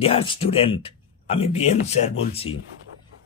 Dear student, আমি BM sir বলছি।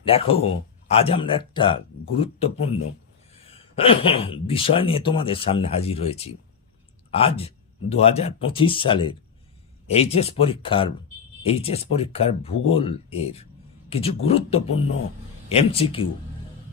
দেখো, আজ আমরা একটা গুরুত্বপূর্ণ বিষয় নিয়ে তোমাদের সামনে হাজির হয়েছি। আজ 2025 সালের এইচএস পরীক্ষার ভূগোল এর কিছু গুরুত্বপূর্ণ এমসিকিউ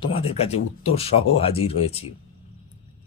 তোমাদের কাছে উত্তর সহ হাজির হয়েছি।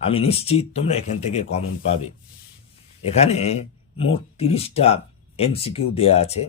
আমি নিশ্চিত তোমরা এখান থেকে কমন পাবে। এখানে মোট 30টা এমসিকিউ দেয়া আছে।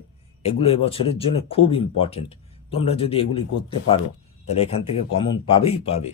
এগুলো এবছরের জন্য খুব ইম্পর্টেন্ট। তোমরা যদি এগুলি করতে পারো তাহলে এখান থেকে কমন পাবেই পাবে।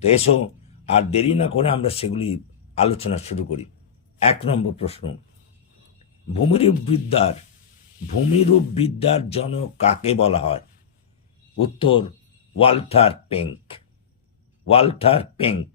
তো এসো, আর দেরি না করে আমরা সেগুলি আলোচনা শুরু করি। 1 নম্বর প্রশ্ন, ভূমিরূপবিদ্যার জনক কাকে বলা হয়? উত্তর, ওয়াল্টার পেঙ্ক।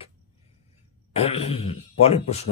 পরের প্রশ্ন,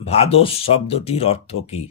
ভাদস শব্দটির অর্থ কি?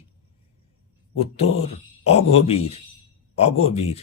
উত্তর, অগভীর।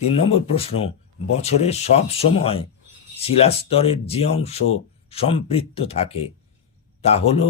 3 নম্বর প্রশ্ন, বছরের সব সময় শিলাস্তরের যে অংশ সম্পৃক্ত থাকে তা হল?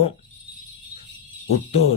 উত্তর,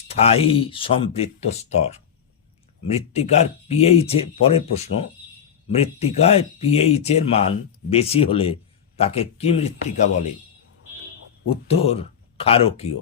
স্থায়ী সম্পৃক্ত স্তর। মৃত্তিকার পিএইচ পরের প্রশ্ন, মৃত্তিকায় পিএইচ এর মান বেশি হলে তাকে কি মৃত্তিকা বলে? উত্তর, ক্ষারকীয়।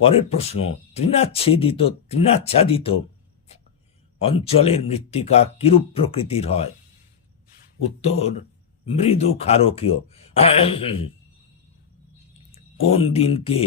পরের প্রশ্ন, তৃণাচ্ছাদিত অঞ্চলের মৃত্তিকা কিরূপ প্রকৃতির হয়? উত্তর, মৃদু ক্ষারকীয়। কোন দিনকে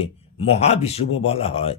মহাবিষুব বলা হয়?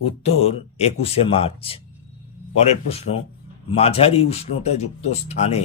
উত্তর, 21শে মার্চ। পরের প্রশ্ন, মাঝারি উষ্ণতাযুক্ত স্থানে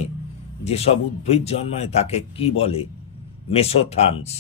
যেসব উদ্ভিদ জন্মায় তাকে কি বলে? মেসোথার্মস।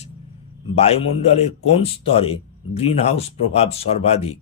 বায়ুমণ্ডলের কোন স্তরে গ্রিনহাউস প্রভাব সর্বাধিক?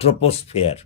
ট্রোপোস্ফিয়ার।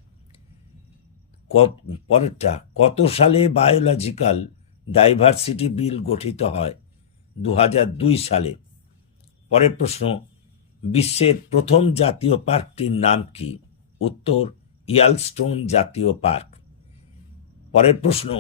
পরেরটা, কত সালে বায়োলজিক্যাল ডাইভার্সিটি বিল গঠিত হয়? 2002 সালে। পরের প্রশ্ন, বিশ্বের প্রথম জাতীয় পার্কটির নাম কি? উত্তর, ইয়েলস্টোন জাতীয় পার্ক। পরের প্রশ্ন,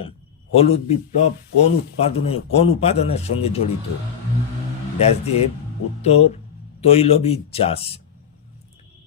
হলুদ বিপ্লব কোন উপাদানের সঙ্গে জড়িত? ড্যাশদেব। উত্তর, তৈলবীজ চাষ।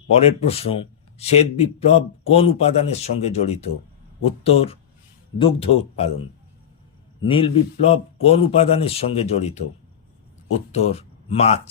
পরের প্রশ্ন, শ্বেত বিপ্লব কোন উপাদানের সঙ্গে জড়িত? উত্তর, দুগ্ধ উৎপাদন। নীল বিপ্লব কোন উপাদানের সঙ্গে জড়িত? উত্তর, মাছ।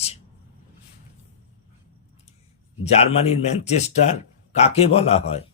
জার্মানির ম্যানচেস্টার কাকে বলা হয়?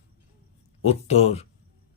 উত্তর,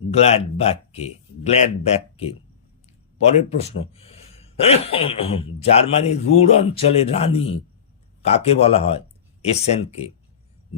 গ্ল্যাডব্যাককে। পরের প্রশ্ন, জার্মানির রুর অঞ্চলের রানী কাকে বলা হয়? এসেনকে।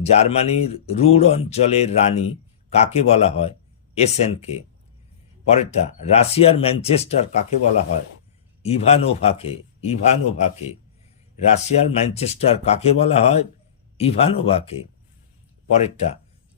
জার্মানির রুর অঞ্চলের রানী কাকে বলা হয়? এসেনকে। পরেরটা, রাশিয়ার ম্যানচেস্টার কাকে বলা হয়? ইভানোভাকে। রাশিয়ার ম্যানচেস্টার কাকে বলা হয়? ইভানোভাকে। পরেরটা,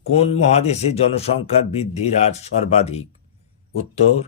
কোন মহাদেশে জনসংখ্যার বৃদ্ধির হার সর্বাধিক? উত্তর,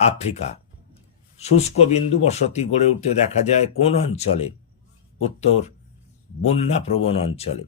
আফ্রিকা। শুষ্ক বিন্দু বসতি গড়ে উঠতে দেখা যায় কোন অঞ্চলে? উত্তর, বন্যাপ্রবণ অঞ্চলে।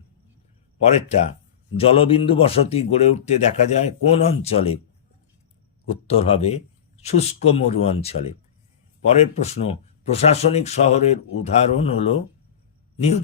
পরেরটা, জলবিন্দু বসতি গড়ে উঠতে দেখা যায় কোন অঞ্চলে? উত্তর হবে শুষ্ক মরু অঞ্চলে। পরের প্রশ্ন, প্রশাসনিক শহরের উদাহরণ হলো নিউ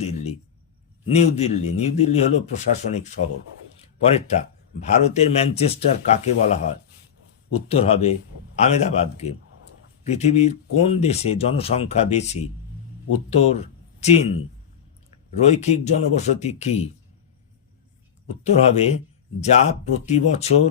দিল্লি হলো প্রশাসনিক শহর। পরেরটা, ভারতের ম্যানচেস্টার কাকে বলা হয়? উত্তর হবে আহমেদাবাদকে। পৃথিবীর কোন দেশে জনসংখ্যা বেশি? উত্তর, চীন। রৈখিক জনবসতি কি? উত্তর হবে যা প্রতি বছর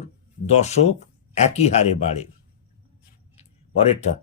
দশক একই হারে বাড়ে। পরেরটা,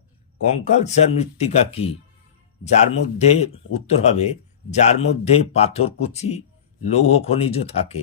কঙ্কালসার মৃত্তিকা কি? উত্তর হবে যার মধ্যে পাথরকুচি লৌহ খনিজ থাকে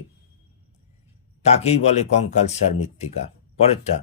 তাকেই বলে কঙ্কালসার মৃত্তিকা। পরেরটা,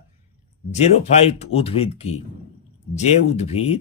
জেরোফাইট উদ্ভিদ কি? যে উদ্ভিদ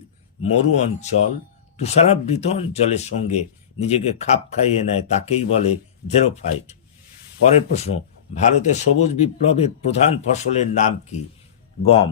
মরু অঞ্চল তুষারাবৃত অঞ্চলের সঙ্গে নিজেকে খাপ খাইয়ে নেয় তাকেই বলে জেরোফাইট। পরের প্রশ্ন, ভারতের সবুজ বিপ্লবের প্রধান ফসলের নাম কি? গম।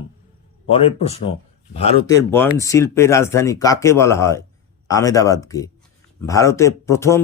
পরের প্রশ্ন, ভারতের বয়ন শিল্পের রাজধানী কাকে বলা হয়? আহমেদাবাদকে। ভারতের প্রথম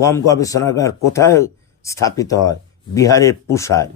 গম গবেষণাগার কোথায় স্থাপিত হয়? বিহারের পুসায়।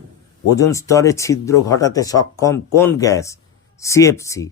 ওজোন স্তরে ছিদ্র ঘটাতে সক্ষম কোন গ্যাস? সিএফসি।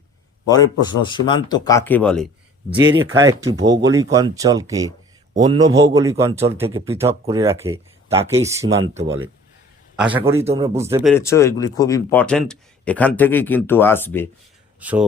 পরের প্রশ্ন, সীমান্ত কাকে বলে? যে রেখা একটি ভৌগোলিক অঞ্চলকে অন্য ভৌগোলিক অঞ্চল থেকে পৃথক করে রাখে তাকেই সীমান্ত বলে। আশা করি তোমরা বুঝতে পেরেছো, এগুলি খুব ইম্পর্ট্যান্ট, এখান থেকেই কিন্তু আসবে। সো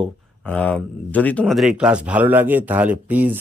যদি তোমাদের এই ক্লাস ভালো লাগে তাহলে প্লিজ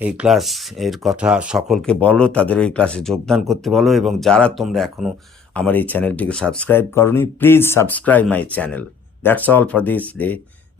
এই ক্লাস এর কথা সকলকে বলো, তাদের এই ক্লাসে যোগদান করতে বলো, এবং যারা তোমরা এখনও আমার এই চ্যানেলটিকে সাবস্ক্রাইব করোনি, please subscribe my channel. That's all for this day.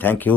Thank you.